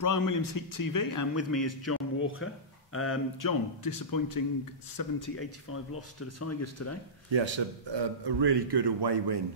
Brian Williams, Heat TV, and with me is John Walker. John, disappointing 70-85 loss to the Tigers today. Yes, a really good away win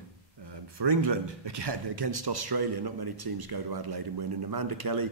for England again against Australia. Not many teams go to Adelaide and win, and Amanda Kelly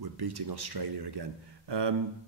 were beating Australia again.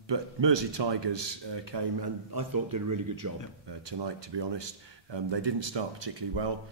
But Mersey Tigers came and I thought did a really good job tonight, to be honest. They didn't start particularly well,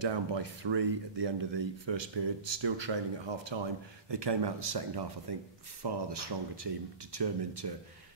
down by 3 at the end of the first period, still trailing at half-time. They came out in the second half, I think, far the stronger team, determined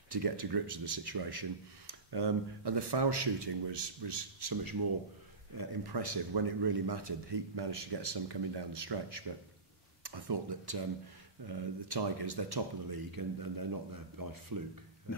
to get to grips with the situation. And the foul shooting was so much more impressive when it really mattered. Heat managed to get some coming down the stretch, but I thought that the Tigers, they're top of the league and they're not there by fluke. No,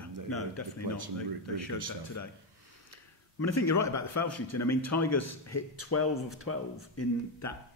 definitely not. They showed that today. I mean, I think you're right about the foul shooting. I mean, Tigers hit 12 of 12 in that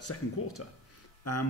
second quarter.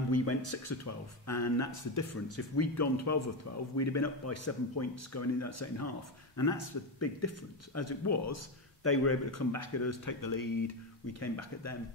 We went 6 of 12, and that's the difference. If we'd gone 12 of 12, we'd have been up by 7 points going in that second half, and that's the big difference. As it was, they were able to come back at us, take the lead. We came back at them.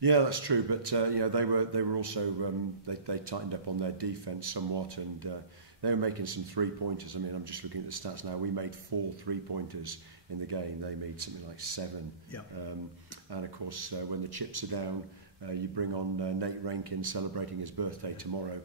Yeah, that's true. But they were also they tightened up on their defence somewhat, and they were making some 3-pointers. I mean, I'm just looking at the stats now. We made 4 3-pointers in the game. They made something like 7. Yeah. And of course, when the chips are down, you bring on Nate Rankin celebrating his birthday tomorrow.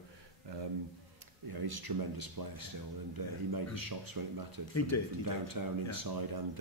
He's a tremendous player still, and he made the shots when it mattered. From downtown, inside, and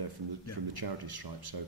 from the charity stripe. So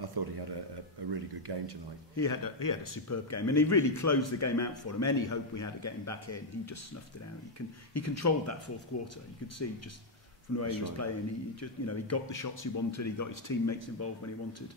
I thought he had a really good game tonight. He had a superb game, and he really closed the game out for him. Any hope we had of getting back in, he just snuffed it out. He controlled that fourth quarter. You could see just from the way he was playing. He just he got the shots he wanted. He got his teammates involved when he wanted.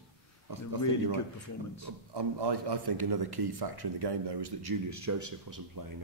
A really good performance. I think another key factor in the game, though, is that Julius Joseph wasn't playing.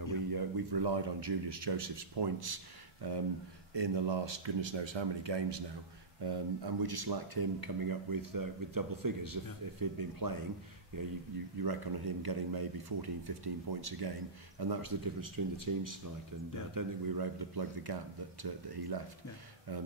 We've relied on Julius Joseph's points in the last goodness knows how many games now, and we just lacked him coming up with double figures. If he'd been playing, you reckon on him getting maybe 14, 15 points a game, and that was the difference between the teams tonight. And I don't think we were able to plug the gap that he left.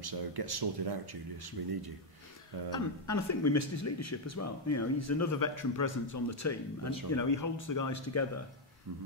So get sorted out, Julius. We need you. And I think we missed his leadership as well. He's another veteran presence on the team, and right. He holds the guys together,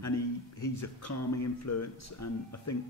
and he's a calming influence. And I think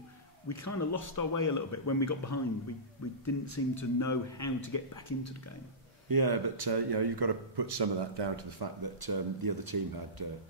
we kind of lost our way a little bit when we got behind. We didn't seem to know how to get back into the game. Yeah, but you've got to put some of that down to the fact that the other team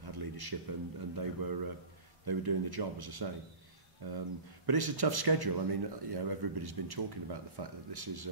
had leadership, and they were doing the job, as I say. But it's a tough schedule. I mean, everybody's been talking about the fact that this is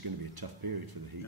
going to be a tough period for the Heat.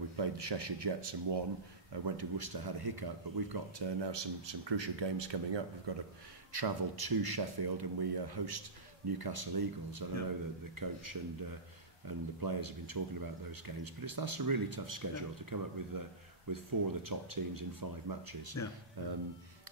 We played the Cheshire Jets and won. Went to Worcester, had a hiccup, but we've got now some crucial games coming up. We've got to travel to Sheffield, and we host Newcastle Eagles. I know that the coach and the players have been talking about those games, but that's a really tough schedule to come up with 4 of the top teams in 5 matches.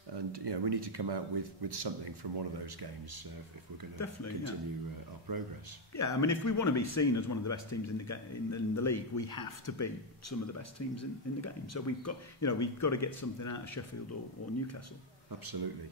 And we need to come out with something from one of those games if we're going to continue our progress. Yeah, I mean, if we want to be seen as one of the best teams in the league, we have to beat some of the best teams in the game. So we've got to get something out of Sheffield or Newcastle. Absolutely.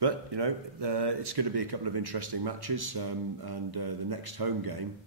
But it's going to be a couple of interesting matches, and the next home game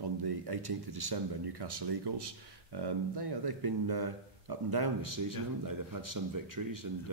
on the 18th of December, Newcastle Eagles. They've been up and down this season, haven't they? They've had some victories and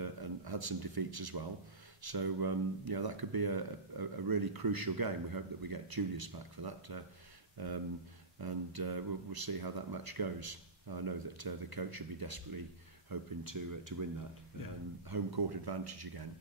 had some defeats as well. So that could be a really crucial game. We hope that we get Julius back for that, and we'll see how that match goes. I know that the coach will be desperately hoping to win that. Home court advantage again.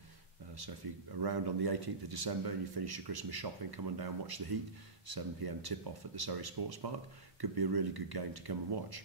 So if you're around on the 18th of December and you finish your Christmas shopping, come on down and watch the Heat. 7 p.m. tip-off at the Surrey Sports Park. Could be a really good game to come and watch.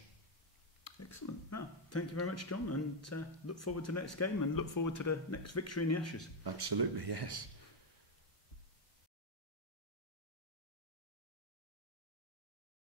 Excellent. Well, thank you very much, John, and look forward to the next game and look forward to the next victory in the Ashes. Absolutely, yes.